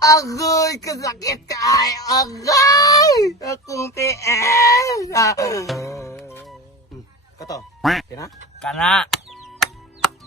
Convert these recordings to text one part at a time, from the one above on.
Agoy, kasakit kay. Agay! Akong tiis. Kato, kina? Kana.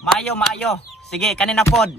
Maayo. Sige, kanina pod.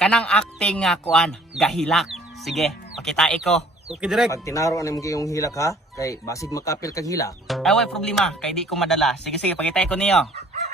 Kanang acting nga kuan, gahilak. Sige, pakitai ko. Okay, direk. Pag tinaro na mo yung hilak ha, kay basig makapil kang hilak. Ay, way problema. Kay di ko madala. Sige, pakitai ko niyo.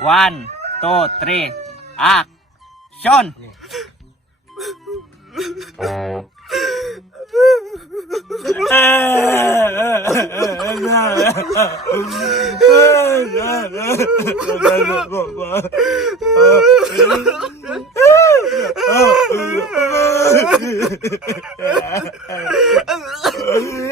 1, 2, 3. Action!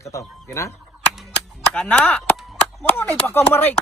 Kato, kina? Kana. Mo na pa ko maray.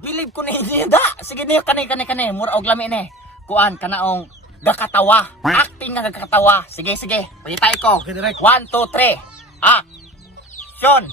Believe ko na hindi da. Sige niyo kani. Mura og lami ni. Kuan kanaong gakatawa. Acting nga gakatawa. Sige. Pakitai ko. 1, 2, 3. Action.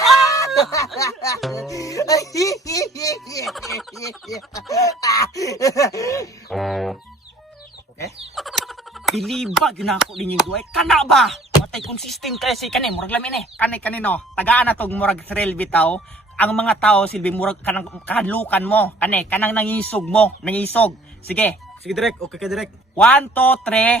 Bilibag na ako din yung duway. Kana ba? Matay consistent kayo si kani. Murag lami ni. Kanino. Tagaan na tong murag thrill bitaw. Ang mga tao silbi murag kanang kahadlukan mo. Kanang nangisog mo. Nangisog. Sige. Sige, direk. Okay ka, direk. 1, 2, 3.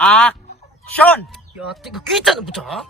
Action! Yati, kakita na ba siya?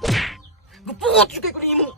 Gapungot, sige ko ninyo mo.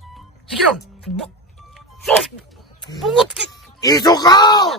Sige lang. Sus! Pungot ki! Iso ka!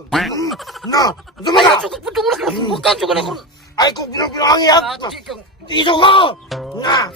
Na! Ay, sukat po itong lakras. Bukan, sukat ako. Ay, kung pinangiyat! Iso ka! Na!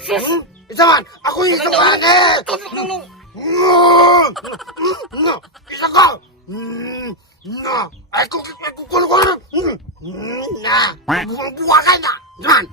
Isa man! Ako iso ka! Tusok lang nung. Na! Isa ka! Na! Ay, kung kukulo-kulo! Na! Buwakan na! Isa man!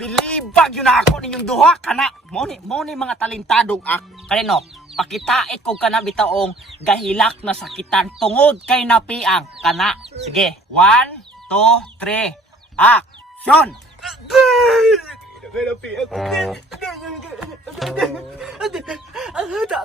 Bilibag yun na ako ninyong duha. Kana. Mo ni mga talentadong kanino. Pakitait ko kana bitaong gahilak na sakitan tungod kay napiang. Kana. Sige. 1, 2, 3. Action!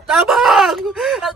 Tabang!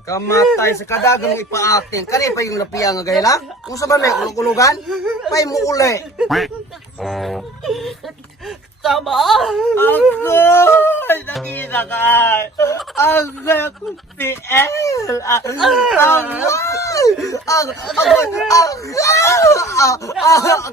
Kamatay sa kadagang ipa-acting. Kani pa yung lapiang nga gahilak? Kung sa ba may ulog-ulugan? Pay mo uli. Tama! Agoy! Nakita ka! Agoy akong TL! Agoy!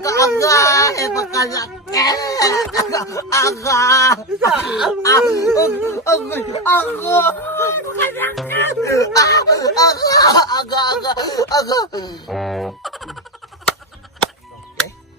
Agay! Pagkasakit! Agay!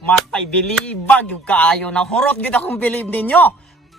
Matay bilibag yung kaayo na horot gid akong believe ninyo.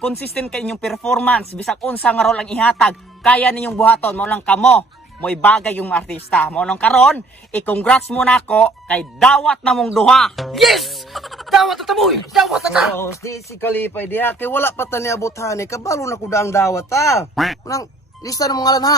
Consistent kay inyong performance bisag unsa nga role ang ihatag, kaya ninyong buhaton mo lang kamo. Mo'y bagay yung artista. Mo nang karon, i-congrats mo nako kay dawat na mong duha. Yes! Dawat at tamoy! Dawat at ta! Oh, di si Kalipay diha kay wala pa ta ni abutan ni kabalo na ko daang dawat ta. Nang lista ng mga ngalan ha.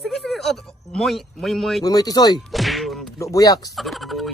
Sige. Moy. Muy tisoy. Do buyaks.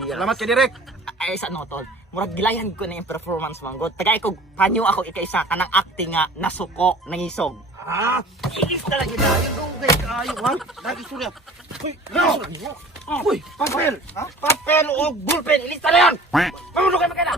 Salamat kay direk. Ay sa no tol. Murag gilayan ko na yung performance man god. Tagay ko panyo ako ikaisa kanang acting nga nasuko nangisog. Iis talaga na! Yung dugay kayo, ha? Lagi surya! Uy! No! Uy! Papel! Papel o bullpen! Ilista na yan! Pamuno kayo magkana!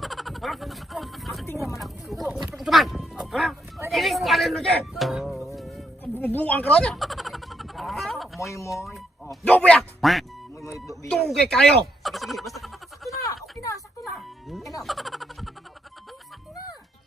Acting naman ako suko. Tuman! Ilista na yun, Luje! Bubuang ka rin! Moy. Dobuya! Moy Dugay kayo! Sige, basta sakto na. Okay na.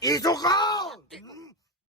Iso ka!